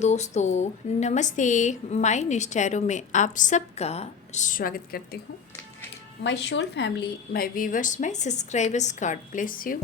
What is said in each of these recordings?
दोस्तों नमस्ते। माय निष्ठैरों में आप सबका स्वागत करती हूँ। My soul family, my viewers, my subscribers, God bless you.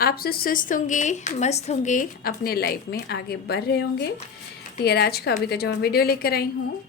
आप सब स्वस्थ होंगे, मस्त होंगे, अपने लाइफ में आगे बढ़ रहे होंगे। डियर, आज का अभी का जो मैं वीडियो लेकर आई हूँ,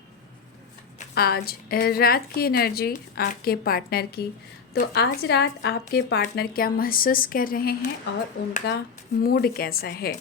आज रात की एनर्जी आपके पार्टनर की। तो आज रात आपके पार्टनर क्या महसूस कर रहे हैं और उनका मूड कैसा है,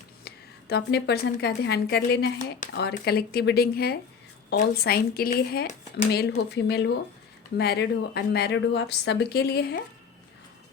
तो अपने पर्सन का ध्यान कर लेना है। और कलेक्टिव रीडिंग है, ऑल साइन के लिए है, मेल हो फीमेल हो, मैरिड हो अनमैरिड हो, आप सब के लिए है।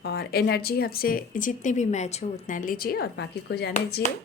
और एनर्जी आपसे जितनी भी मैच हो उतना लीजिए और बाकी को जाने दीजिए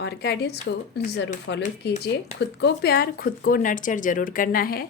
और गाइडेंस को ज़रूर फॉलो कीजिए। खुद को प्यार, खुद को नर्चर ज़रूर करना है,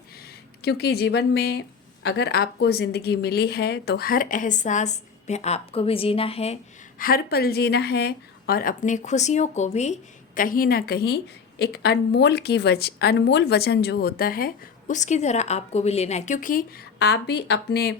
क्योंकि जीवन में अगर आपको ज़िंदगी मिली है तो हर एहसास में आपको भी जीना है, हर पल जीना है और अपने खुशियों को भी कहीं ना कहीं एक अनमोल वचन जो होता है उसकी तरह आपको भी लेना है। क्योंकि आप भी अपने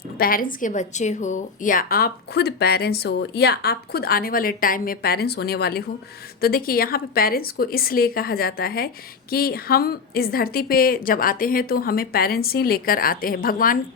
पेरेंट्स के बच्चे हो, या आप खुद पेरेंट्स हो, या आप खुद आने वाले टाइम में पेरेंट्स होने वाले हो। तो देखिए, यहाँ पे पेरेंट्स को इसलिए कहा जाता है कि हम इस धरती पे जब आते हैं तो हमें पेरेंट्स ही लेकर आते हैं। भगवान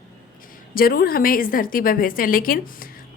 ज़रूर हमें इस धरती पर भेजते हैं, लेकिन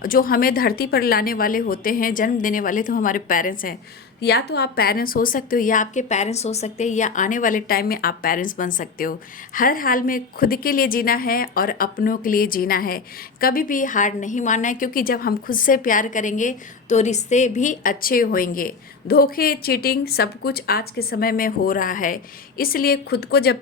जो हमें धरती पर लाने वाले होते हैं, जन्म देने वाले, तो हमारे पेरेंट्स हैं। या तो आप पेरेंट्स हो सकते हो, या आपके पेरेंट्स हो सकते हैं, या आने वाले टाइम में आप पेरेंट्स बन सकते हो। हर हाल में खुद के लिए जीना है और अपनों के लिए जीना है। कभी भी हार नहीं मानना है, क्योंकि जब हम खुद से प्यार करेंगे तो रिश्ते भी अच्छे होंगे। धोखे, चीटिंग सब कुछ आज के समय में हो रहा है, इसलिए खुद को जब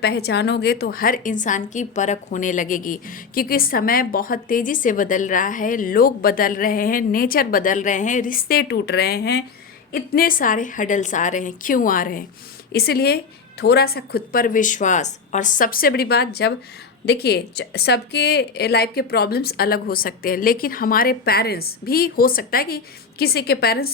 पहचानोगे तो हर इंसान की परख होने लगेगी। क्योंकि समय बहुत तेज़ी से बदल रहा है, लोग बदल रहे हैं, नेचर बदल रहे हैं, रिश्ते टूट रहे हैं, इतने सारे हडल्स आ रहे हैं। क्यों आ रहे हैं? इसलिए थोड़ा सा खुद पर विश्वास। और सबसे बड़ी बात, जब देखिए सबके लाइफ के प्रॉब्लम्स अलग हो सकते हैं, लेकिन हमारे पेरेंट्स भी हो सकता है कि किसी के पेरेंट्स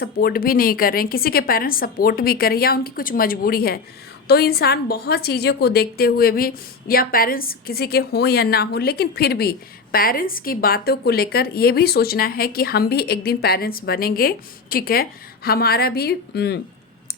सपोर्ट भी नहीं कर रहे हैं, किसी के पेरेंट्स सपोर्ट भी करें, या उनकी कुछ मजबूरी है। तो इंसान बहुत चीज़ों को देखते हुए भी, या पेरेंट्स किसी के हों या ना हो, लेकिन फिर भी पेरेंट्स की बातों को लेकर ये भी सोचना है कि हम भी एक दिन पेरेंट्स बनेंगे, ठीक है, हमारा भी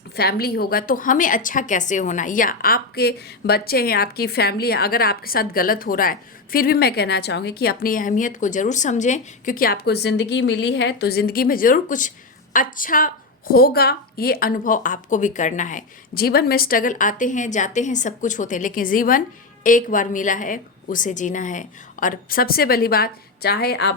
फैमिली होगा, तो हमें अच्छा कैसे होना। या आपके बच्चे हैं, आपकी फैमिली है, अगर आपके साथ गलत हो रहा है, फिर भी मैं कहना चाहूँगी कि अपनी अहमियत को ज़रूर समझें। क्योंकि आपको ज़िंदगी मिली है तो ज़िंदगी में ज़रूर कुछ अच्छा होगा, ये अनुभव आपको भी करना है। जीवन में स्ट्रगल आते हैं, जाते हैं, सब कुछ होते हैं, लेकिन जीवन एक बार मिला है, उसे जीना है। और सबसे पहली बात, चाहे आप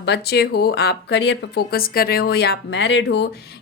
बच्चे हो, आप करियर पर फोकस कर रहे हो, या आप मैरिड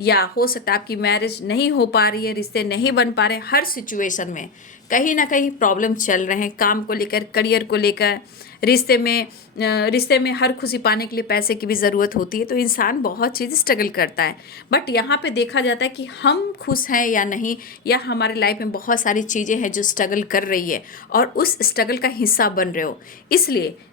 या हो सकता है आपकी मैरिज नहीं हो पा रही है, रिश्ते नहीं बन पा रहे, हर सिचुएशन में कहीं ना कहीं प्रॉब्लम चल रहे हैं। काम को लेकर, करियर को लेकर, रिश्ते में हर खुशी पाने के लिए पैसे की भी ज़रूरत होती है, तो इंसान बहुत चीज़ स्ट्रगल करता है। बट यहाँ पे देखा जाता है कि हम खुश हैं या नहीं, या हमारे लाइफ में बहुत सारी चीज़ें हैं जो स्ट्रगल कर रही है और उस स्ट्रगल का हिस्सा बन रहे हो। इसलिए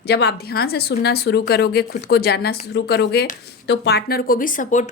जब आप ध्यान से सुनना शुरू करोगे, खुद को जानना शुरू करोगे, तो पार्टनर को भी सपोर्ट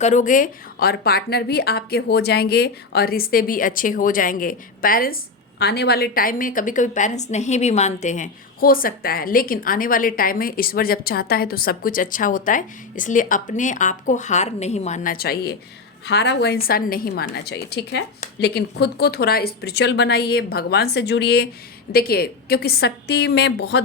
करोगे और पार्टनर भी आपके हो जाएंगे और रिश्ते भी अच्छे हो जाएंगे। पेरेंट्स आने वाले टाइम में, कभी कभी पेरेंट्स नहीं भी मानते हैं, हो सकता है, लेकिन आने वाले टाइम में ईश्वर जब चाहता है तो सब कुछ अच्छा होता है। इसलिए अपने आप को हार नहीं मानना चाहिए, हारा हुआ इंसान नहीं मानना चाहिए, ठीक है। लेकिन खुद को थोड़ा स्पिरिचुअल बनाइए, भगवान से जुड़िए। देखिए, क्योंकि शक्ति में बहुत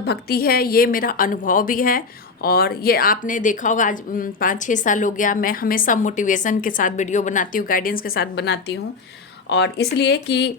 भक्ति है, ये मेरा अनुभव भी है। और ये आपने देखा होगा, आज 5-6 साल हो गया मैं हमेशा मोटिवेशन के साथ वीडियो बनाती हूँ, गाइडेंस के साथ बनाती हूँ। और इसलिए कि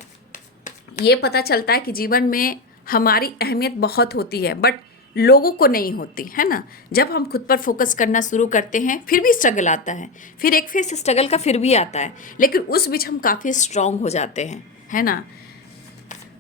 ये पता चलता है कि जीवन में हमारी अहमियत बहुत होती है, बट लोगों को नहीं होती है ना। जब हम खुद पर फोकस करना शुरू करते हैं, फिर भी स्ट्रगल आता है, फिर एक फेस स्ट्रगल का फिर भी आता है, लेकिन उस बीच हम काफ़ी स्ट्रांग हो जाते हैं, है ना।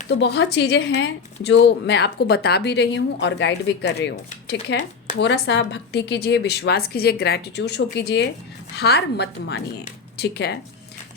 तो बहुत चीज़ें हैं जो मैं आपको बता भी रही हूँ और गाइड भी कर रही हूँ, ठीक है। थोड़ा सा भक्ति कीजिए, विश्वास कीजिए, ग्रैटिट्यूड शो कीजिए, हार मत मानिए, ठीक है।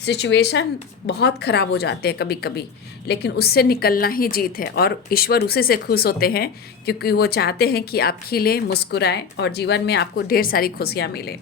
सिचुएशन बहुत ख़राब हो जाते हैं कभी कभी, लेकिन उससे निकलना ही जीत है। और ईश्वर उसी से खुश होते हैं, क्योंकि वो चाहते हैं कि आप खिलें, मुस्कुराएं और जीवन में आपको ढेर सारी खुशियाँ मिलें,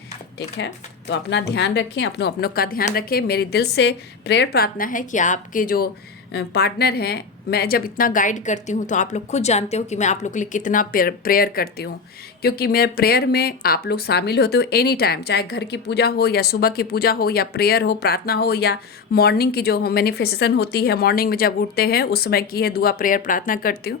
ठीक है। तो अपना ध्यान रखें, अपनों का ध्यान रखें। मेरी दिल से प्रेयर प्रार्थना है कि आपके जो पार्टनर हैं, मैं जब इतना गाइड करती हूँ तो आप लोग खुद जानते हो कि मैं आप लोग के लिए कितना प्रेयर करती हूँ, क्योंकि मेरे प्रेयर में आप लोग शामिल होते हो एनी टाइम, चाहे घर की पूजा हो या सुबह की पूजा हो या प्रेयर हो, प्रार्थना हो, या मॉर्निंग की जो मैनिफेस्टेशन होती है, मॉर्निंग में जब उठते हैं उस समय की है दुआ प्रेयर प्रार्थना करती हूँ।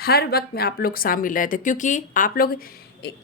हर वक्त में आप लोग शामिल रहते, क्योंकि आप लोग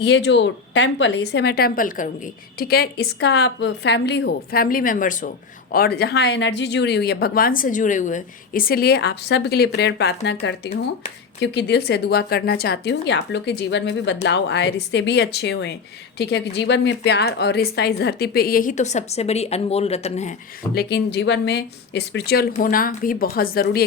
ये जो टेम्पल है इसे मैं टेम्पल करूँगी, ठीक है। इसका आप फैमिली हो, फैमिली मेम्बर्स हो, और जहाँ एनर्जी जुड़ी हुई है भगवान से जुड़े हुए हैं, इसीलिए आप सब के लिए प्रेयर प्रार्थना करती हूँ, क्योंकि दिल से दुआ करना चाहती हूँ कि आप लोग के जीवन में भी बदलाव आए, रिश्ते भी अच्छे हुए, ठीक है। कि जीवन में प्यार और रिश्ता इस धरती पे यही तो सबसे बड़ी अनमोल रत्न है, लेकिन जीवन में स्पिरिचुअल होना भी बहुत ज़रूरी है,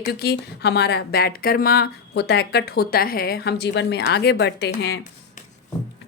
क्योंकि हमारा बैड कर्मा होता है, कट होता है, हम जीवन में आगे बढ़ते हैं,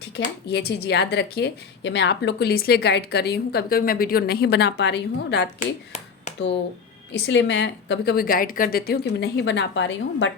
ठीक है। ये चीज़ याद रखिए। ये मैं आप लोग को इसलिए गाइड कर रही हूँ, कभी कभी मैं वीडियो नहीं बना पा रही हूँ रात की, तो इसलिए मैं कभी कभी गाइड कर देती हूँ कि मैं नहीं बना पा रही हूँ, बट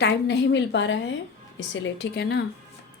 टाइम नहीं मिल पा रहा है इसलिए, ठीक है ना।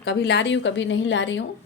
कभी ला रही हूँ कभी नहीं ला रही हूँ,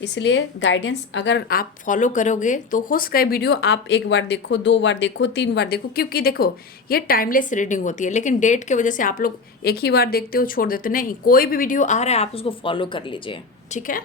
इसलिए गाइडेंस अगर आप फॉलो करोगे तो हो सके वीडियो आप एक बार देखो, 2 बार देखो, 3 बार देखो, क्योंकि देखो ये टाइमलेस रीडिंग होती है, लेकिन डेट के वजह से आप लोग एक ही बार देखते हो छोड़ देते। नहीं, कोई भी वीडियो आ रहा है आप उसको फॉलो कर लीजिए, ठीक है,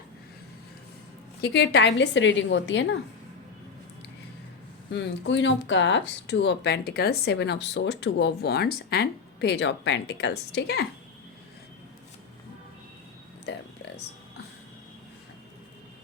क्योंकि ये टाइमलेस रीडिंग होती है ना। Queen of cups, 2 of pentacles, 7 of source, 2 of wands and page of pentacles, ठीक है।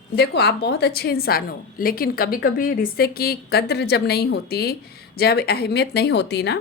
देखो आप बहुत अच्छे इंसान हो, लेकिन कभी कभी रिश्ते की कद्र जब नहीं होती, जब अहमियत नहीं होती ना,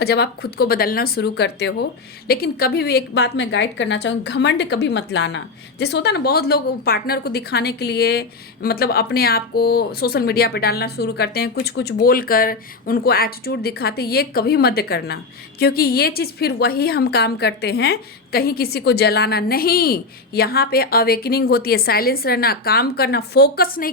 और जब आप खुद को बदलना शुरू करते हो, लेकिन कभी भी एक बात मैं गाइड करना चाहूँगी, घमंड कभी मत लाना। जैसे होता है ना, बहुत लोग पार्टनर को दिखाने के लिए मतलब अपने आप को सोशल मीडिया पे डालना शुरू करते हैं, कुछ कुछ बोल कर उनको एटीट्यूड दिखाते, ये कभी मत करना, क्योंकि ये चीज़ फिर वही हम काम करते हैं, कहीं किसी को जलाना नहीं। यहाँ पे अवेकनिंग होती है, साइलेंस रहना, काम करना, फोकस नहीं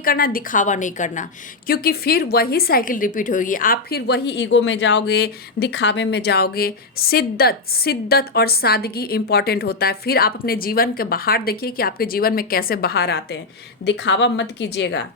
करना, दिखावा नहीं करना, क्योंकि फिर वही साइकिल रिपीट होगी, आप फिर वही ईगो में जाओगे, दिखावे में जाओगे। शिद्दत और सादगी इंपॉर्टेंट होता है। फिर आप अपने जीवन के बाहर देखिए कि आपके जीवन में कैसे बाहर आते हैं, दिखावा मत कीजिएगा।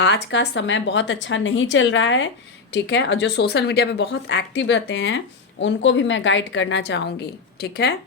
आज का समय बहुत अच्छा नहीं चल रहा है, ठीक है, और जो सोशल मीडिया पे बहुत एक्टिव रहते हैं उनको भी मैं गाइड करना चाहूँगी, ठीक है।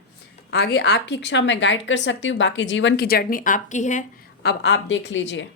आगे आपकी इच्छा मैं गाइड कर सकती हूँ, बाकी जीवन की जर्नी आपकी है, अब आप देख लीजिए।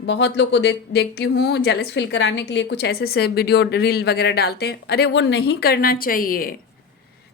बहुत लोग को देखती हूँ जेलस फील कराने के लिए कुछ ऐसे से वीडियो रील वगैरह डालते हैं, अरे वो नहीं करना चाहिए।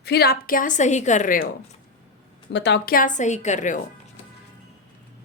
फिर आप क्या सही कर रहे हो, बताओ क्या सही कर रहे हो,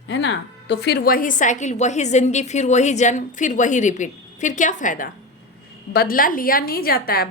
है ना। तो फिर वही साइकिल, वही जिंदगी, फिर वही जन्म, फिर वही रिपीट, फिर क्या फ़ायदा। बदला लिया नहीं जाता है,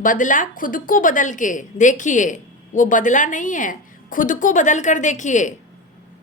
बदला खुद को बदल के देखिए, वो बदला नहीं है, खुद को बदल कर देखिए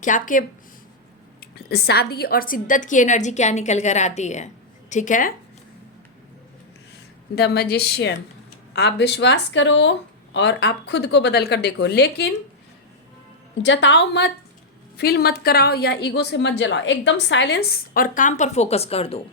कि आपके सादगी और शिद्दत की एनर्जी क्या निकल कर आती है, ठीक है। द मैजिशियन, आप विश्वास करो और आप खुद को बदल कर देखो, लेकिन जताओ मत, फील मत कराओ या ईगो से मत जलाओ, एकदम साइलेंस और काम पर फोकस कर दो,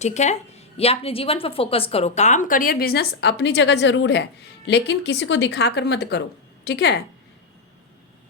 ठीक है। या अपने जीवन पर फोकस करो, काम करियर बिजनेस अपनी जगह ज़रूर है, लेकिन किसी को दिखाकर मत करो, ठीक है।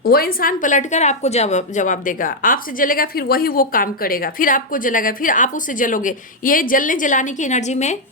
वो इंसान पलटकर आपको जवाब देगा, आपसे जलेगा, फिर वही वो काम करेगा, फिर आपको जलेगा, फिर आप उससे जलोगे। ये जलने जलाने की एनर्जी में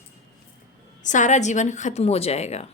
सारा जीवन खत्म हो जाएगा,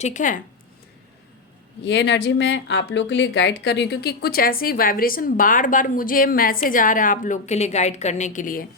ठीक है। ये एनर्जी मैं आप लोग के लिए गाइड कर रही हूँ, क्योंकि कुछ ऐसी वाइब्रेशन बार बार मुझे मैसेज आ रहा है आप लोग के लिए गाइड करने के लिए।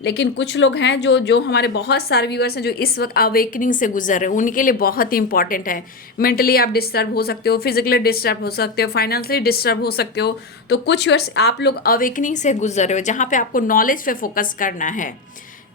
लेकिन कुछ लोग हैं जो हमारे बहुत सारे व्यूअर्स हैं जो इस वक्त अवेकनिंग से गुजर रहे हैं, उनके लिए बहुत ही इंपॉर्टेंट है। मेंटली आप डिस्टर्ब हो सकते हो, फिजिकली डिस्टर्ब हो सकते हो, फाइनेंशियली डिस्टर्ब हो सकते हो, तो कुछ व्यूअर्स आप लोग अवेकनिंग से गुजर रहे हो, जहाँ पे आपको नॉलेज पे फोकस करना है,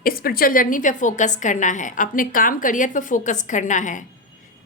स्पिरिचुअल जर्नी पे फोकस करना है, अपने काम करियर पे फोकस करना है,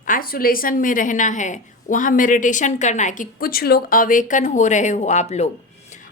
आइसोलेशन में रहना है, वहाँ मेडिटेशन करना है। कि कुछ लोग अवेकन हो रहे हो आप लोग,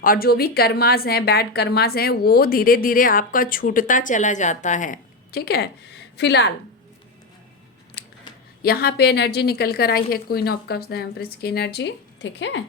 और जो भी कर्मास हैं, बैड कर्मास हैं, वो धीरे धीरे आपका छूटता चला जाता है, ठीक है। फिलहाल यहाँ पे एनर्जी निकल कर आई है क्वीन ऑफ कप्स, एम्प्रेस की एनर्जी, ठीक है।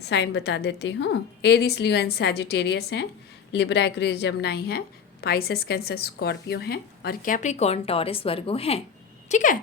साइन बता देती हूँ, एरिस, लियो एंड सैजिटेरियस हैं, लिब्रा, एक्वेरियस, जेमिनी हैं, पाइसेस, कैंसर, स्कॉर्पियो हैं, और कैप्रिकॉर्न, टॉरस, वर्गो हैं, ठीक है।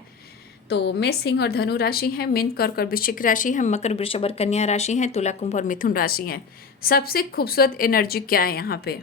तो मेष, सिंह और धनु राशि है, मीन, कर्क और वृश्चिक राशि है, मकर, वृषभ और कन्या राशि है, तुला, कुंभ और मिथुन राशि है। सबसे खूबसूरत एनर्जी क्या है यहाँ पे,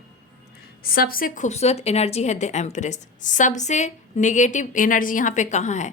सबसे खूबसूरत एनर्जी है द एम्प्रेस। सबसे नेगेटिव एनर्जी यहाँ पे कहाँ है?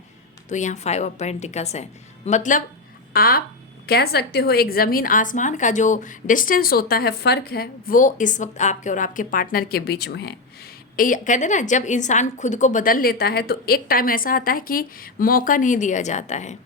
तो यहाँ 5 ऑफ पेंटिकल्स है। मतलब आप कह सकते हो एक ज़मीन आसमान का जो डिस्टेंस होता है, फ़र्क है, वो इस वक्त आपके और आपके पार्टनर के बीच में है। कहते हैं ना, जब इंसान खुद को बदल लेता है तो एक टाइम ऐसा आता है कि मौका नहीं दिया जाता है,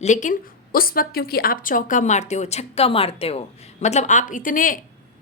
लेकिन उस वक्त क्योंकि आप चौका मारते हो, छक्का मारते हो, मतलब आप इतने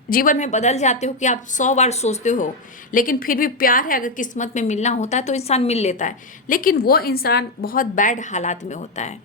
जीवन में बदल जाते हो कि आप 100 बार सोचते हो, लेकिन फिर भी प्यार है, अगर किस्मत में मिलना होता है तो इंसान मिल लेता है। लेकिन वो इंसान बहुत बैड हालात में होता है,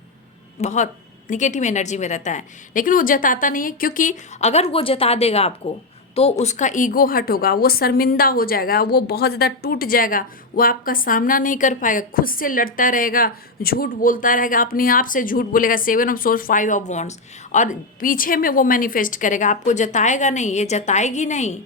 बहुत निगेटिव एनर्जी में रहता है, लेकिन वो जताता नहीं है, क्योंकि अगर वो जता देगा आपको तो उसका ईगो हर्ट होगा, वो शर्मिंदा हो जाएगा, वो बहुत ज़्यादा टूट जाएगा, वो आपका सामना नहीं कर पाएगा, खुद से लड़ता रहेगा, झूठ बोलता रहेगा, अपने आप से झूठ बोलेगा। 7 ऑफ सोर्स 5 ऑफ वॉन्ड्स, और पीछे में वो मैनिफेस्ट करेगा, आपको जताएगा नहीं, ये जताएगी नहीं।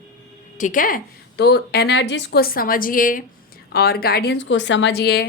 ठीक है, तो एनर्जीज को समझिए और गार्डियंस को समझिए।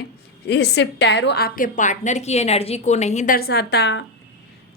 ये सिर्फ टैरो आपके पार्टनर की एनर्जी को नहीं दर्शाता,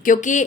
क्योंकि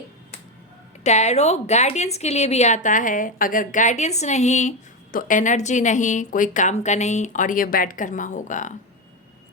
टैरो गाइडेंस के लिए भी आता है। अगर गाइडेंस नहीं तो एनर्जी नहीं, कोई काम का नहीं, और ये बैड कर्मा होगा।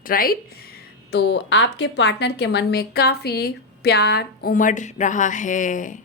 राइट? तो आपके पार्टनर के मन में काफ़ी प्यार उमड़ रहा है,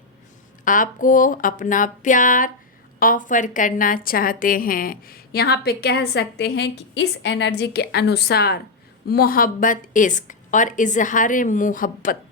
आपको अपना प्यार ऑफर करना चाहते हैं। यहाँ पे कह सकते हैं कि इस एनर्जी के अनुसार मोहब्बत, इश्क और इजहार मोहब्बत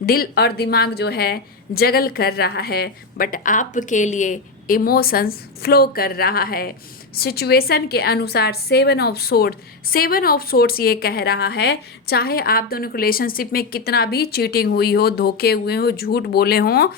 दिल और दिमाग जो है जगल कर रहा है, बट आपके लिए इमोशंस फ्लो कर रहा है। सिचुएशन के अनुसार 7 ऑफ सोर्ड्स ये कह रहा है, चाहे आप दोनों के रिलेशनशिप में कितना भी चीटिंग हुई हो, धोखे हुए हो, झूठ बोले हों,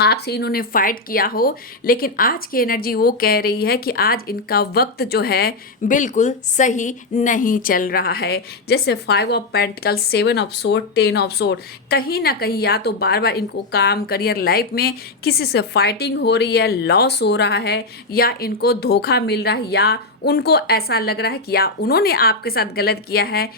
आपसे इन्होंने फाइट किया हो, लेकिन आज की एनर्जी वो कह रही है कि आज इनका वक्त जो है बिल्कुल सही नहीं चल रहा है। जैसे 5 of pentacles, 7 of sword, 10 of sword, कहीं ना कहीं या तो बार बार इनको काम, करियर, लाइफ में किसी से फाइटिंग हो रही है, लॉस हो रहा है, या इनको धोखा मिल रहा है, या उनको ऐसा लग रहा है कि या उन्होंने आपके साथ गलत किया है,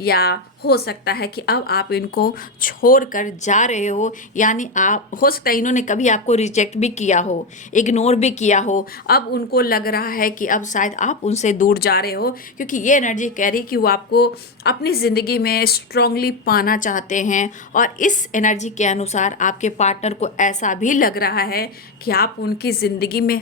या हो सकता है कि अब आप इनको छोड़ कर जा रहे हो। यानी आप, हो सकता है इन्होंने कभी आपको रिजेक्ट भी किया हो, इग्नोर भी किया हो, अब उनको लग रहा है कि अब शायद आप उनसे दूर जा रहे हो, क्योंकि ये एनर्जी कह रही है कि वो आपको अपनी ज़िंदगी में स्ट्रांगली पाना चाहते हैं। और इस एनर्जी के अनुसार आपके पार्टनर को ऐसा भी लग रहा है कि आप उनकी ज़िंदगी में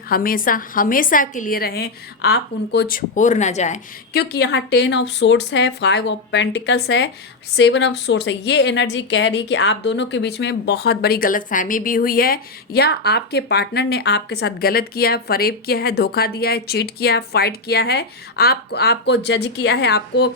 हमेशा हमेशा के लिए रहें, आप उनको छोड़ ना जाएं, क्योंकि यहाँ 10 ऑफ सोर्ड्स है, 5 ऑफ पेंटिकल्स है, 7 ऑफ सोर्ड्स है। ये एनर्जी कह रही है कि आप दोनों के बीच में बहुत बड़ी गलतफहमी भी हुई है, या आपके पार्टनर ने आपके साथ गलत किया है, फरेब किया है, धोखा दिया है, चीट किया है, फाइट किया है, आपको जज किया है, आपको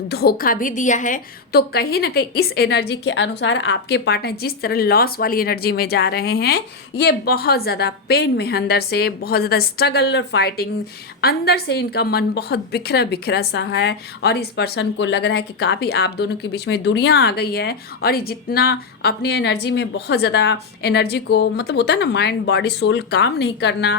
धोखा भी दिया है। तो कहीं ना कहीं इस एनर्जी के अनुसार आपके पार्टनर जिस तरह लॉस वाली एनर्जी में जा रहे हैं, ये बहुत ज़्यादा पेन में, अंदर से बहुत ज़्यादा स्ट्रगल और फाइटिंग, अंदर से इनका मन बहुत बिखरा बिखरा सा है, और इस पर्सन को लग रहा है कि काफ़ी आप दोनों के बीच में दूरियां आ गई है, और ये जितना अपनी एनर्जी में बहुत ज़्यादा एनर्जी को, मतलब होता है ना, माइंड बॉडी सोल काम नहीं करना,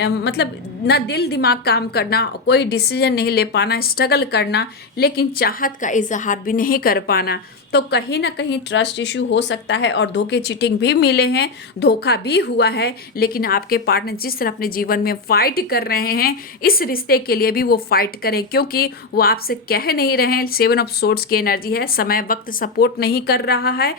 मतलब ना दिल दिमाग काम करना, कोई डिसीजन नहीं ले पाना, स्ट्रगल करना, लेकिन चाहत का इजहार भी नहीं कर पाना। तो कहीं ना कहीं ट्रस्ट इशू हो सकता है, और धोखे, चीटिंग भी मिले हैं, धोखा भी हुआ है, लेकिन आपके पार्टनर जिस तरह अपने जीवन में फाइट कर रहे हैं, इस रिश्ते के लिए भी वो फाइट करें, क्योंकि वो आपसे कह नहीं रहे हैं। 7 ऑफ सोर्ड्स की एनर्जी है, समय वक्त सपोर्ट नहीं कर रहा है,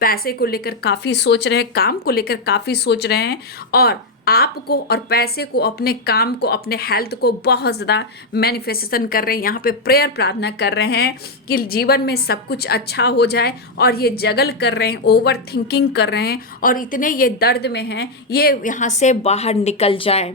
पैसे को लेकर काफ़ी सोच रहे हैं, काम को लेकर काफ़ी सोच रहे हैं, और आपको और पैसे को, अपने काम को, अपने हेल्थ को बहुत ज़्यादा मैनिफेस्टेशन कर रहे हैं। यहाँ पे प्रेयर, प्रार्थना कर रहे हैं कि जीवन में सब कुछ अच्छा हो जाए, और ये जगल कर रहे हैं, ओवर थिंकिंग कर रहे हैं, और इतने ये दर्द में हैं, ये यहाँ से बाहर निकल जाए।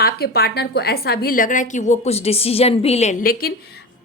आपके पार्टनर को ऐसा भी लग रहा है कि वो कुछ डिसीजन भी ले, लेकिन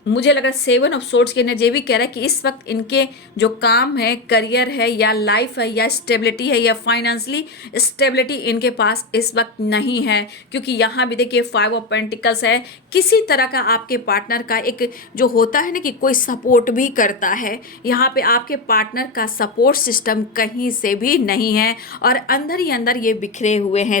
मुझे लग रहा है 7 ऑफ सोर्ड्स की एनर्जी भी कह रहा है कि इस वक्त इनके जो काम है, करियर है, या लाइफ है, या स्टेबिलिटी है, या फाइनेंशियली स्टेबिलिटी इनके पास इस वक्त नहीं है, क्योंकि यहाँ भी देखिए 5 ऑफ पेंटिकल्स है। किसी तरह का आपके पार्टनर का एक जो होता है ना कि कोई सपोर्ट भी करता है, यहाँ पे आपके पार्टनर का सपोर्ट सिस्टम कहीं से भी नहीं है, और अंदर ही अंदर ये बिखरे हुए हैं।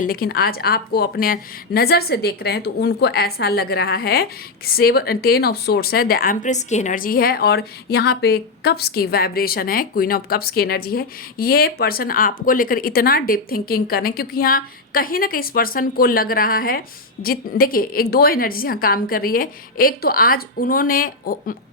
लेकिन आज आपको अपने नज़र से देख रहे हैं तो उनको ऐसा लग रहा है कि 10 ऑफ सोर्ड्स है, द एम्प्रेस की एनर्जी है और यहाँ पे कप्स की वाइब्रेशन है, क्वीन ऑफ कप्स की एनर्जी है। ये पर्सन आपको लेकर इतना डीप थिंकिंग करें, क्योंकि यहाँ कहीं ना कहीं इस पर्सन को लग रहा है, देखिए एक दो एनर्जी यहाँ काम कर रही है। एक तो आज उन्होंने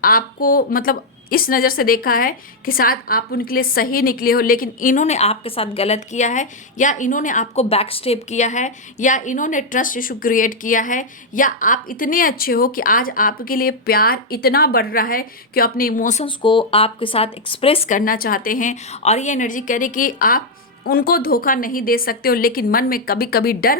आपको मतलब इस नज़र से देखा है कि शायद आप उनके लिए सही निकले हो, लेकिन इन्होंने आपके साथ गलत किया है, या इन्होंने आपको बैक स्टेप किया है, या इन्होंने ट्रस्ट इशू क्रिएट किया है, या आप इतने अच्छे हो कि आज आपके लिए प्यार इतना बढ़ रहा है कि अपने इमोशंस को आपके साथ एक्सप्रेस करना चाहते हैं। और ये एनर्जी कह रही कि आप उनको धोखा नहीं दे सकते हो, लेकिन मन में कभी कभी डर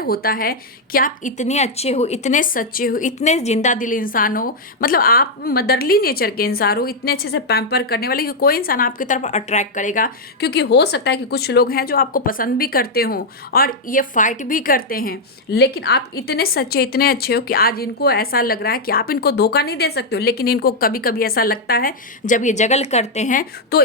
होता है कि आप इतने अच्छे हो, इतने सच्चे हो, इतने जिंदा दिल इंसान हो, मतलब आप मदरली नेचर के इंसान हो, इतने अच्छे से पैम्पर करने वाले कि कोई इंसान आपकी तरफ अट्रैक्ट करेगा। क्योंकि हो सकता है कि कुछ लोग हैं जो आपको पसंद भी करते हों और ये फाइट भी करते हैं, लेकिन आप इतने सच्चे, इतने अच्छे हो कि आज इनको ऐसा लग रहा है कि आप इनको धोखा नहीं दे सकते हो। लेकिन इनको कभी कभी ऐसा लगता है, जब ये जगल करते हैं तो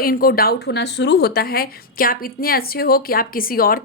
इनको डाउट होना शुरू होता है कि आप इतने अच्छे हो कि आप किसी और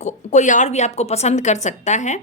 कोई और भी आपको पसंद कर सकता है।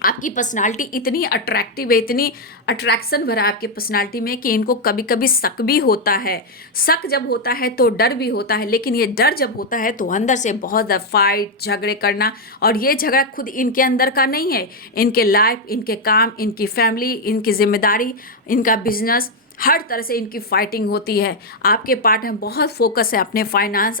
आपकी पर्सनालिटी इतनी अट्रैक्टिव है, इतनी अट्रैक्शन भरा आपकी पर्सनालिटी में कि इनको कभी कभी शक भी होता है। शक जब होता है तो डर भी होता है, लेकिन ये डर जब होता है तो अंदर से बहुत ज़्यादा फाइट झगड़े करना, और ये झगड़ा खुद इनके अंदर का नहीं है, इनके लाइफ, इनके काम, इनकी फैमिली, इनकी जिम्मेदारी, इनका बिजनेस, हर तरह से इनकी फाइटिंग होती है। आपके पार्टनर बहुत फोकस है अपने फाइनेंस,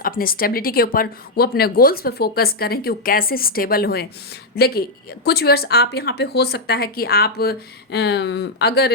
अपने स्टेबिलिटी के ऊपर, वो अपने गोल्स पे फोकस करें कि वो कैसे स्टेबल हुए। देखिए कुछ वर्ष आप यहाँ पे हो सकता है कि आप अगर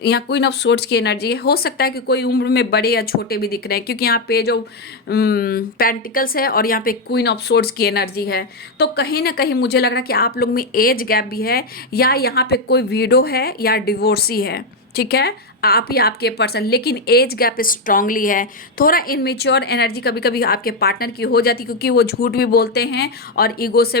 यहाँ क्वीन ऑफ सोर्ड्स की एनर्जी है, हो सकता है कि कोई उम्र में बड़े या छोटे भी दिख रहे हैं, क्योंकि यहाँ पे जो पेंटिकल्स है और यहाँ पे क्वीन ऑफ सोर्ड्स की एनर्जी है, तो कहीं ना कहीं मुझे लग रहा है कि आप लोग में एज गैप भी है, या यहाँ पे कोई विडो है या डिवोर्सी है, ठीक है, आप ही आपके पर्सन, लेकिन एज गैप स्ट्रांगली है। थोड़ा इनमेच्योर एनर्जी कभी कभी आपके पार्टनर की हो जाती, क्योंकि वो झूठ भी बोलते हैं और ईगो से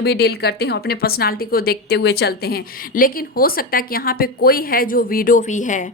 भी डील करते हैं, अपने पर्सनालिटी को देखते हुए चलते हैं। लेकिन हो सकता है कि यहाँ पे कोई है जो विडो भी है,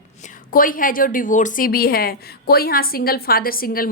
कोई है जो डिवोर्सी भी है, कोई यहाँ सिंगल फादर, सिंगल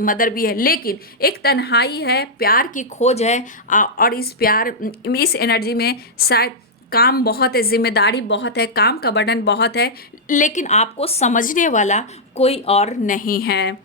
मदर भी है, लेकिन एक तन्हाई है, प्यार की खोज है। और इस एनर्जी में शायद काम बहुत है, जिम्मेदारी बहुत है, काम का बर्डन बहुत है, लेकिन आपको समझने वाला कोई और नहीं है।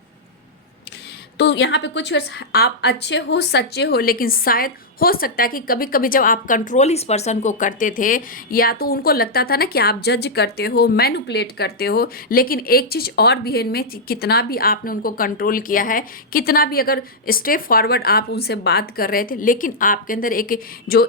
तो यहाँ पे कुछ आप अच्छे हो, सच्चे हो, लेकिन शायद हो सकता है कि कभी कभी जब आप कंट्रोल इस पर्सन को करते थे, या तो उनको लगता था ना कि आप जज करते हो, मैनिपुलेट करते हो, लेकिन एक चीज़ और भी है इनमें, कितना भी आपने उनको कंट्रोल किया है, कितना भी अगर स्टेप फॉरवर्ड आप उनसे बात कर रहे थे, लेकिन आपके अंदर एक जो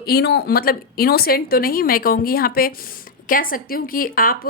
मतलब इनोसेंट तो नहीं मैं कहूँगी, यहाँ पे कह सकती हूँ कि आप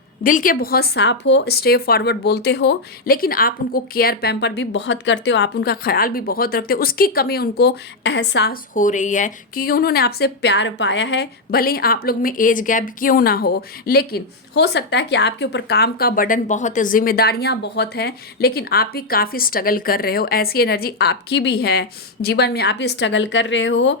दिल के बहुत साफ हो, स्टेप फॉरवर्ड बोलते हो, लेकिन आप उनको केयर पैम्पर भी बहुत करते हो, आप उनका ख्याल भी बहुत रखते हो। उसकी कमी उनको एहसास हो रही है, क्योंकि उन्होंने आपसे प्यार पाया है, भले ही आप लोग में एज गैप क्यों ना हो। लेकिन हो सकता है कि आपके ऊपर काम का बर्डन बहुत है, जिम्मेदारियां बहुत हैं, लेकिन आप भी काफ़ी स्ट्रगल कर रहे हो। ऐसी एनर्जी आपकी भी है, जीवन में आप भी स्ट्रगल कर रहे हो।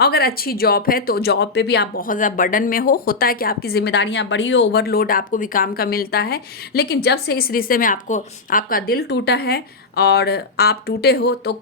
अगर अच्छी जॉब है तो जॉब पे भी आप बहुत ज़्यादा बर्डन में हो, होता है कि आपकी जिम्मेदारियां बढ़ी हो, ओवरलोड आपको भी काम का मिलता है। लेकिन जब से इस रिश्ते में आपका दिल टूटा है और आप टूटे हो, तो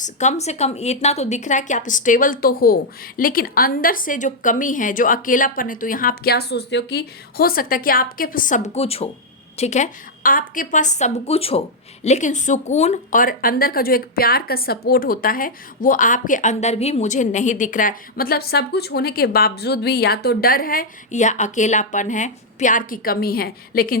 कम से कम इतना तो दिख रहा है कि आप स्टेबल तो हो, लेकिन अंदर से जो कमी है, जो अकेलापन है, तो यहाँ आप क्या सोचते हो कि हो सकता है कि आपके पास सब कुछ हो, ठीक है, आपके पास सब कुछ हो, लेकिन सुकून और अंदर का जो एक प्यार का सपोर्ट होता है वो आपके अंदर भी मुझे नहीं दिख रहा है। मतलब सब कुछ होने के बावजूद भी या तो डर है, या अकेलापन है, प्यार की कमी है। लेकिन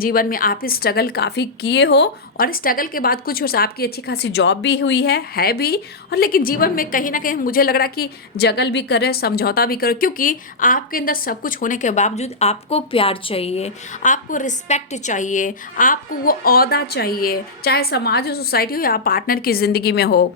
जीवन में आप स्ट्रगल काफ़ी किए हो, और स्ट्रगल के बाद कुछ आपकी अच्छी खासी जॉब भी हुई है भी, और लेकिन जीवन में कहीं ना कहीं मुझे लग रहा कि जगल भी करे, समझौता भी करो, क्योंकि आपके अंदर सब कुछ होने के बावजूद आपको प्यार चाहिए, आपको रिस्पेक्ट चाहिए, आपको वो ओहदा चाहिए, चाहे समाज हो, सोसाइटी हो, या पार्टनर की ज़िंदगी में हो।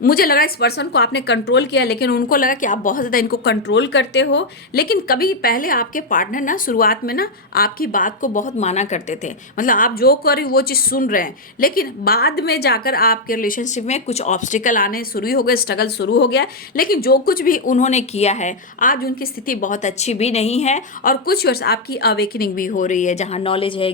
मुझे लगा इस पर्सन को आपने कंट्रोल किया, लेकिन उनको लगा कि आप बहुत ज़्यादा इनको कंट्रोल करते हो। लेकिन कभी पहले आपके पार्टनर ना शुरुआत में ना आपकी बात को बहुत माना करते थे, मतलब आप जो कर रही वो चीज़ सुन रहे हैं, लेकिन बाद में जाकर आपके रिलेशनशिप में कुछ ऑब्स्टिकल आने शुरू हो गए, स्ट्रगल शुरू हो गया। लेकिन जो कुछ भी उन्होंने किया है, आज उनकी स्थिति बहुत अच्छी भी नहीं है, और कुछ वर्ष आपकी अवेकनिंग भी हो रही है, जहाँ नॉलेज है,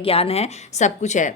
ज्ञान है, सब कुछ है।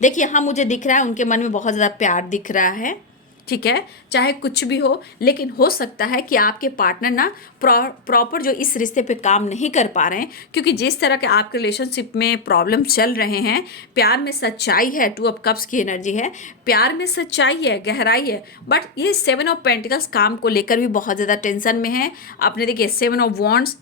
देखिए यहाँ मुझे दिख रहा है उनके मन में बहुत ज़्यादा प्यार दिख रहा है, ठीक है, चाहे कुछ भी हो, लेकिन हो सकता है कि आपके पार्टनर ना प्रॉपर जो इस रिश्ते पे काम नहीं कर पा रहे हैं, क्योंकि जिस तरह के आपके रिलेशनशिप में प्रॉब्लम चल रहे हैं, प्यार में सच्चाई है, 2 ऑफ कप्स की एनर्जी है, प्यार में सच्चाई है, गहराई है, बट ये 7 ऑफ पेंटिकल्स काम को लेकर भी बहुत ज़्यादा टेंशन में है। आपने देखिए 7 of wands,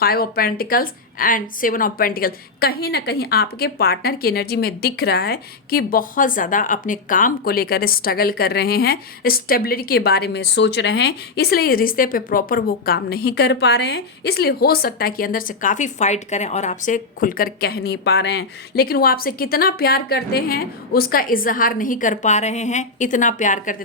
5 of pentacles and 7 of pentacles, कहीं ना कहीं आपके पार्टनर की एनर्जी में दिख रहा है कि बहुत ज़्यादा अपने काम को लेकर स्ट्रगल कर रहे हैं, स्टेबिलिटी के बारे में सोच रहे हैं, इसलिए रिश्ते पे प्रॉपर वो काम नहीं कर पा रहे हैं। इसलिए हो सकता है कि अंदर से काफ़ी फाइट करें और आपसे खुलकर कह नहीं पा रहे हैं, लेकिन वो आपसे कितना प्यार करते हैं उसका इजहार नहीं कर पा रहे हैं। इतना प्यार करते,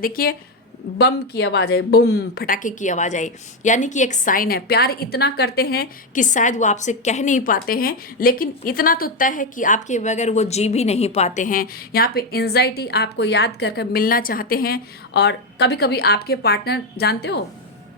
देखिए बम की आवाज़ आई, बूम, फटाके की आवाज़ आई, यानी कि एक साइन है। प्यार इतना करते हैं कि शायद वो आपसे कह नहीं पाते हैं, लेकिन इतना तो तय है कि आपके बगैर वो जी भी नहीं पाते हैं। यहाँ पे एंजाइटी आपको याद कर कर मिलना चाहते हैं। और कभी कभी आपके पार्टनर, जानते हो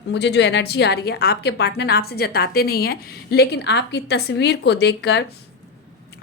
मुझे जो एनर्जी आ रही है, आपके पार्टनर आपसे जताते नहीं हैं, लेकिन आपकी तस्वीर को देखकर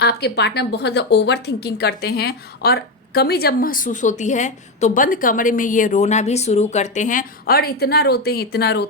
आपके पार्टनर बहुत ज़्यादा ओवर थिंकिंग करते हैं, और कमी जब महसूस होती है तो बंद कमरे में ये रोना भी शुरू करते हैं, और इतना रोते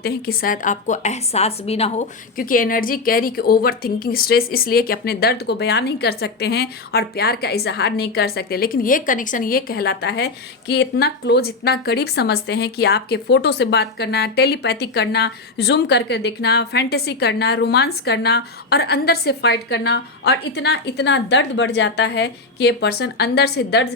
हैं कि शायद आपको एहसास भी ना हो, क्योंकि एनर्जी कैरी कि ओवर थिंकिंग, स्ट्रेस इसलिए कि अपने दर्द को बयान नहीं कर सकते हैं और प्यार का इजहार नहीं कर सकते। लेकिन ये कनेक्शन ये कहलाता है कि इतना क्लोज, इतना करीब समझते हैं कि आपके फ़ोटो से बात करना, टेलीपैथिक करना, जूम करके देखना, फैंटेसी करना, रोमांस करना और अंदर से फाइट करना, और इतना इतना दर्द बढ़ जाता है कि ये पर्सन अंदर से दर्द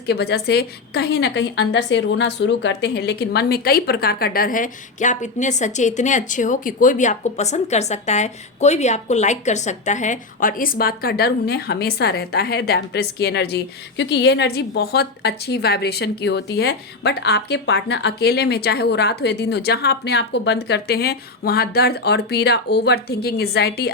के वजह से कहीं ना कहीं अंदर से रोना शुरू करते हैं। लेकिन मन में कई प्रकार का डर है कि आप इतने सच्चे, इतने अच्छे हो कि कोई भी आपको पसंद कर सकता है, कोई भी आपको लाइक कर सकता है, और इस बात का डर उन्हें हमेशा रहता है। द एम्प्रेस की एनर्जी, क्योंकि ये एनर्जी बहुत अच्छी वाइब्रेशन की होती है, बट आपके पार्टनर अकेले में, चाहे वो रात हो या दिन हो, जहाँ अपने आप को बंद करते हैं वहाँ दर्द और पीड़ा, ओवर थिंकिंग, एंजाइटी,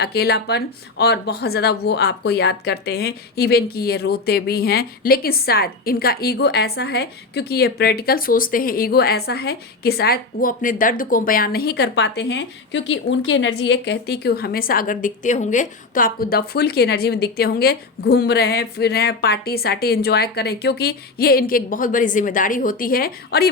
अकेलापन, और बहुत ज़्यादा वो आपको याद करते हैं, इवन कि ये रोते भी हैं। लेकिन शायद इनका ईगो ऐसा है, क्योंकि ये प्रैक्टिकल सोचते हैं, ईगो ऐसा है कि शायद वो अपने दर्द को बयान नहीं कर पाते हैं, क्योंकि उनकी एनर्जी ये कहती है कि वो हमेशा अगर दिखते होंगे तो आपको द फुल की एनर्जी में दिखते होंगे, घूम रहे हैं, फिर रहे हैं, पार्टी सार्टी एंजॉय करें, क्योंकि ये इनकी एक बहुत बड़ी जिम्मेदारी होती है, और ये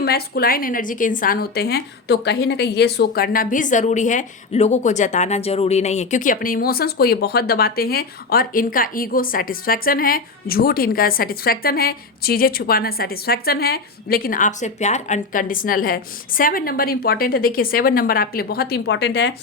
मैस्कुलाइन एनर्जी के इंसान होते हैं। तो कहीं ना कहीं ये शो करना भी ज़रूरी है, लोगों को जताना ज़रूरी नहीं है, क्योंकि अपने इमोशंस को ये बहुत दबाते हैं, और इनका ईगो सेटिस्फैक्शन है, झूठ इनका सेटिस्फैक्शन है, चीज़ें छुपाना सेटिस्फैक्शन है, लेकिन आपसे प्यार अनकंडीशनल है। 7 नंबर इंपॉर्टेंट है, देखिए 7 नंबर आपके लिए बहुत इंपॉर्टेंट है,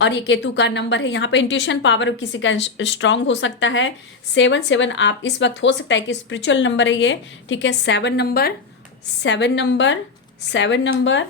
और ये केतु का नंबर है। यहाँ पे इंट्यूशन पावर किसी का स्ट्रांग हो सकता है। 7 आप इस वक्त हो सकता है कि स्पिरिचुअल नंबर है ये, ठीक है। 7 नंबर, 7 नंबर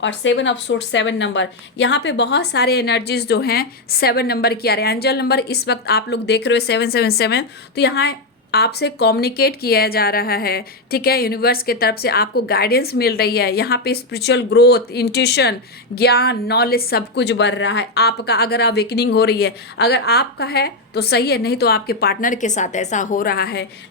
और 7 ऑफ सोर्स, 7 नंबर, यहाँ पे बहुत सारे एनर्जीज जो हैं 7 नंबर की आ रहे हैं। एंजल नंबर इस वक्त आप लोग देख रहे हो 777, तो यहाँ आपसे कम्युनिकेट किया जा रहा है, ठीक है। यूनिवर्स के तरफ से आपको गाइडेंस मिल रही है। यहाँ पे स्पिरिचुअल ग्रोथ, इंट्यूशन, ज्ञान, नॉलेज सब कुछ बढ़ रहा है आपका। अगर अवेकनिंग हो रही है, अगर आपका है तो सही है, नहीं तो आपके पार्टनर के साथ ऐसा हो रहा है।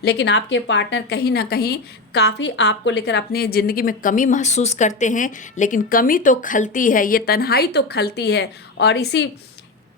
लेकिन आपके पार्टनर कहीं ना कहीं काफ़ी आपको लेकर अपने ज़िंदगी में कमी महसूस करते हैं, लेकिन कमी तो खलती है, ये तन्हाई तो खलती है, और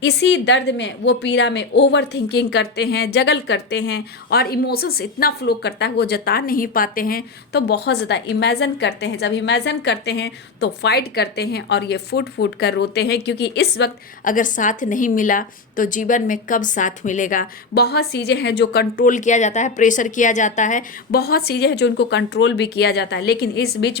इसी दर्द में, वो पीड़ा में ओवर थिंकिंग करते हैं, जगल करते हैं, और इमोशंस इतना फ्लो करता है वो जता नहीं पाते हैं, तो बहुत ज़्यादा इमेजिन करते हैं। जब इमेजिन करते हैं तो फाइट करते हैं, और ये फूट फूट कर रोते हैं, क्योंकि इस वक्त अगर साथ नहीं मिला तो जीवन में कब साथ मिलेगा। बहुत चीज़ें हैं जो कंट्रोल किया जाता है, प्रेशर किया जाता है, बहुत चीज़ें हैं जो उनको कंट्रोल भी किया जाता है, लेकिन इस बीच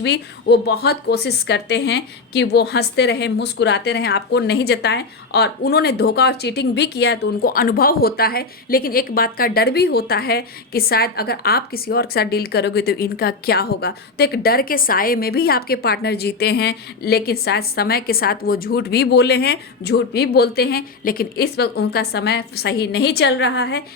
भी वो बहुत कोशिश करते हैं कि वो हंसते रहें, मुस्कुराते रहें, आपको नहीं जताएं। और उन्होंने धोखा और चीटिंग भी किया है तो उनको अनुभव होता है, लेकिन एक बात का डर भी होता है कि शायद अगर आप किसी और के साथ डील करोगे तो इनका क्या होगा। तो एक डर के साए में भी आपके पार्टनर जीते हैं, लेकिन शायद समय के साथ वो झूठ भी बोले हैं, झूठ भी बोलते हैं, लेकिन इस वक्त उनका समय सही नहीं चल रहा है,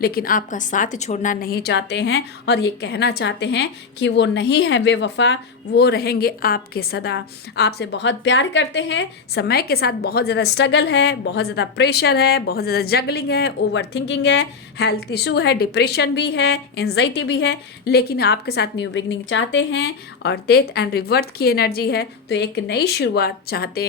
लेकिन आपका साथ छोड़ना नहीं चाहते हैं, और ये कहना चाहते हैं कि वो नहीं है बेवफा, वो रहेंगे आपके सदा। आपसे बहुत प्यार करते हैं, समय के साथ बहुत ज़्यादा स्ट्रगल है, बहुत ज़्यादा प्रेशर है, बहुत ज़्यादा जगलिंग है, ओवर थिंकिंग है, हेल्थ इशू है, डिप्रेशन भी है, एंजाइटी भी है, लेकिन आपके साथ न्यू बिगनिंग चाहते हैं, और डेथ एंड रिवर्थ की एनर्जी है, तो एक नई शुरुआत चाहते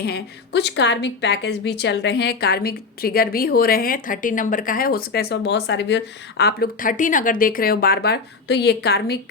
हैं। कुछ कार्मिक पैकेज भी चल रहे हैं, कार्मिक ट्रिगर भी हो रहे हैं। 13 नंबर का है, हो सकता है इस बार बहुत सारे भी आप लोग 13 अगर देख रहे हो बार बार, तो ये कार्मिक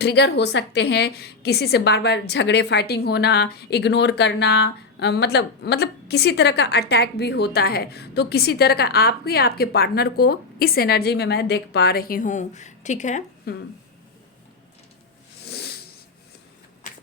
ट्रिगर हो सकते हैं, किसी से बार बार झगड़े फाइटिंग होना, इग्नोर करना, मतलब किसी तरह का अटैक भी होता है। तो किसी तरह का आपको या आपके पार्टनर को इस एनर्जी में मैं देख पा रही हूँ। ठीक है।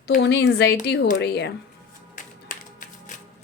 तो उन्हें एंजाइटी हो रही है।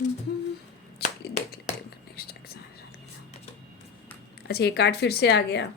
चलिए देख लेते हैं नेक्स्ट एक्शन। अच्छा, ये कार्ड फिर से आ गया।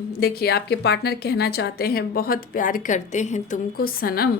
देखिए, आपके पार्टनर कहना चाहते हैं बहुत प्यार करते हैं तुमको सनम,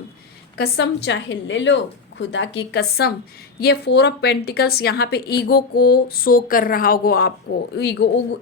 कसम चाहे ले लो, खुदा की कसम। ये 4 ऑफ पेंटिकल्स यहाँ पे ईगो को शो कर रहा होगा आपको,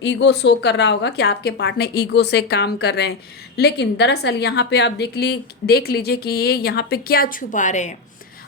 ईगो शो कर रहा होगा कि आपके पार्टनर ईगो से काम कर रहे हैं। लेकिन दरअसल यहाँ पे आप देख लीजिए कि ये यहाँ पे क्या छुपा रहे हैं।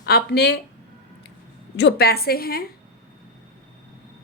आपने जो पैसे हैं,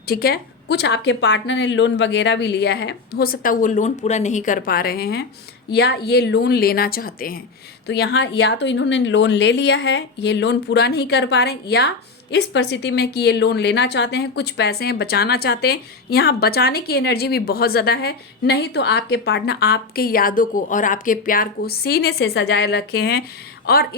ठीक है, कुछ आपके पार्टनर ने लोन वगैरह भी लिया है, हो सकता है वो लोन पूरा नहीं कर पा रहे हैं या ये लोन लेना चाहते हैं। तो यहाँ या तो इन्होंने लोन ले लिया है, ये लोन पूरा नहीं कर पा रहे हैं, या इस परिस्थिति में कि ये लोन लेना चाहते हैं, कुछ पैसे हैं बचाना चाहते हैं। यहाँ बचाने की एनर्जी भी बहुत ज़्यादा है। नहीं तो आपके पार्टनर आपके यादों को और आपके प्यार को सीने से सजाए रखे हैं और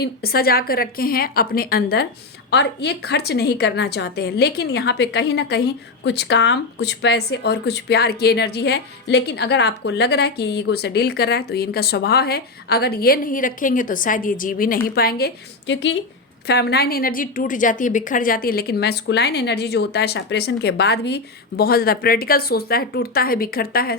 सजा कर रखे हैं अपने अंदर, और ये खर्च नहीं करना चाहते हैं। लेकिन यहाँ पे कहीं ना कहीं कुछ काम, कुछ पैसे और कुछ प्यार की एनर्जी है। लेकिन अगर आपको लग रहा है कि ईगो से डील कर रहा है तो ये इनका स्वभाव है। अगर ये नहीं रखेंगे तो शायद ये जी भी नहीं पाएंगे, क्योंकि फेमिनाइन एनर्जी टूट जाती है, बिखर जाती है। लेकिन मैस्कुलाइन एनर्जी जो होता है सेपरेशन के बाद भी बहुत ज़्यादा प्रैक्टिकल सोचता है, टूटता है, बिखरता है,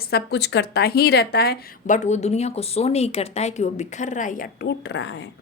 सब कुछ करता ही रहता है। बट वो दुनिया को शो नहीं करता है कि वो बिखर रहा है या टूट रहा है।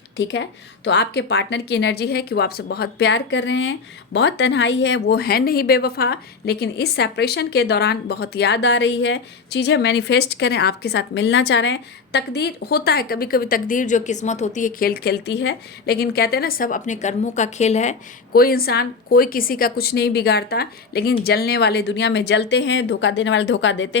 ठीक है। तो आपके पार्टनर की एनर्जी है कि वो आपसे बहुत प्यार कर रहे हैं, बहुत तन्हाई है, वो है नहीं बेवफा, लेकिन इस सेपरेशन के दौरान बहुत याद आ रही है। चीज़ें मैनिफेस्ट करें, आपके साथ मिलना चाह रहे हैं। तकदीर होता है, कभी कभी तकदीर जो किस्मत होती है खेल खेलती है, लेकिन कहते हैं ना सब अपने कर्मों का खेल है। कोई इंसान कोई किसी का कुछ नहीं बिगाड़ता, लेकिन जलने वाले दुनिया में जलते हैं, धोखा देने वाले धोखा देते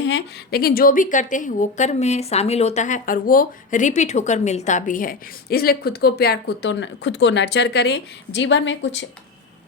हैं। लेकिन जो भी करते हैं वो कर्म में शामिल होता है और वो रिपीट होकर मिलता भी है। इसलिए खुद को प्यार, खुद को नर्चर करें। जीवन में कुछ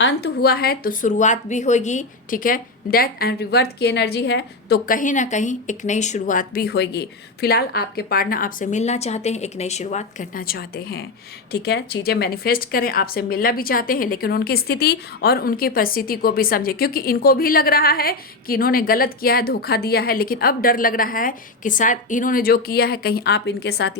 अंत हुआ है तो शुरुआत भी होगी। ठीक है। डेथ एंड रिवर्थ की एनर्जी है तो कहीं ना कहीं एक नई शुरुआत भी होगी। फिलहाल आपके पार्टनर आपसे मिलना चाहते हैं, एक नई शुरुआत करना चाहते हैं। ठीक है। चीज़ें मैनिफेस्ट करें, आपसे मिलना भी चाहते हैं, लेकिन उनकी स्थिति और उनकी परिस्थिति को भी समझें, क्योंकि इनको भी लग रहा है कि इन्होंने गलत किया है, धोखा दिया है। लेकिन अब डर लग रहा है कि शायद इन्होंने जो किया है कहीं आप इनके साथ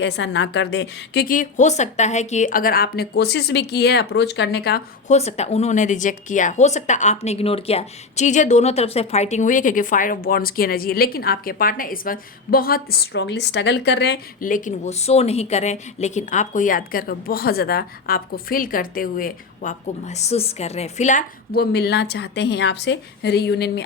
ऐसा ना कर दें, क्योंकि हो सकता है कि अगर आपने कोशिश भी की है अप्रोच करने का, हो सकता है उन्होंने रिजेक्ट किया, हो सकता है आपने इग्नोर किया। चीज़ें दोनों तरफ से फाइटिंग हुई है, क्योंकि फायर ऑफ वॉन्ड्स की एनर्जी है। लेकिन आपके पार्टनर इस वक्त बहुत स्ट्रांगली स्ट्रगल कर रहे हैं, लेकिन वो शो नहीं कर रहे हैं। लेकिन आपको याद कर बहुत ज़्यादा आपको फील करते हुए वो आपको महसूस कर रहे हैं। फिलहाल वो मिलना चाहते हैं आपसे, रियूनियन में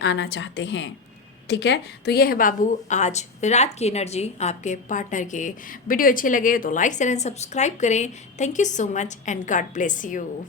आना चाहते हैं। ठीक है। तो ये है बाबू आज रात की एनर्जी आपके पार्टनर के। वीडियो अच्छे लगे तो लाइक शेयर एंड सब्सक्राइब करें। Thank you so much and God bless you.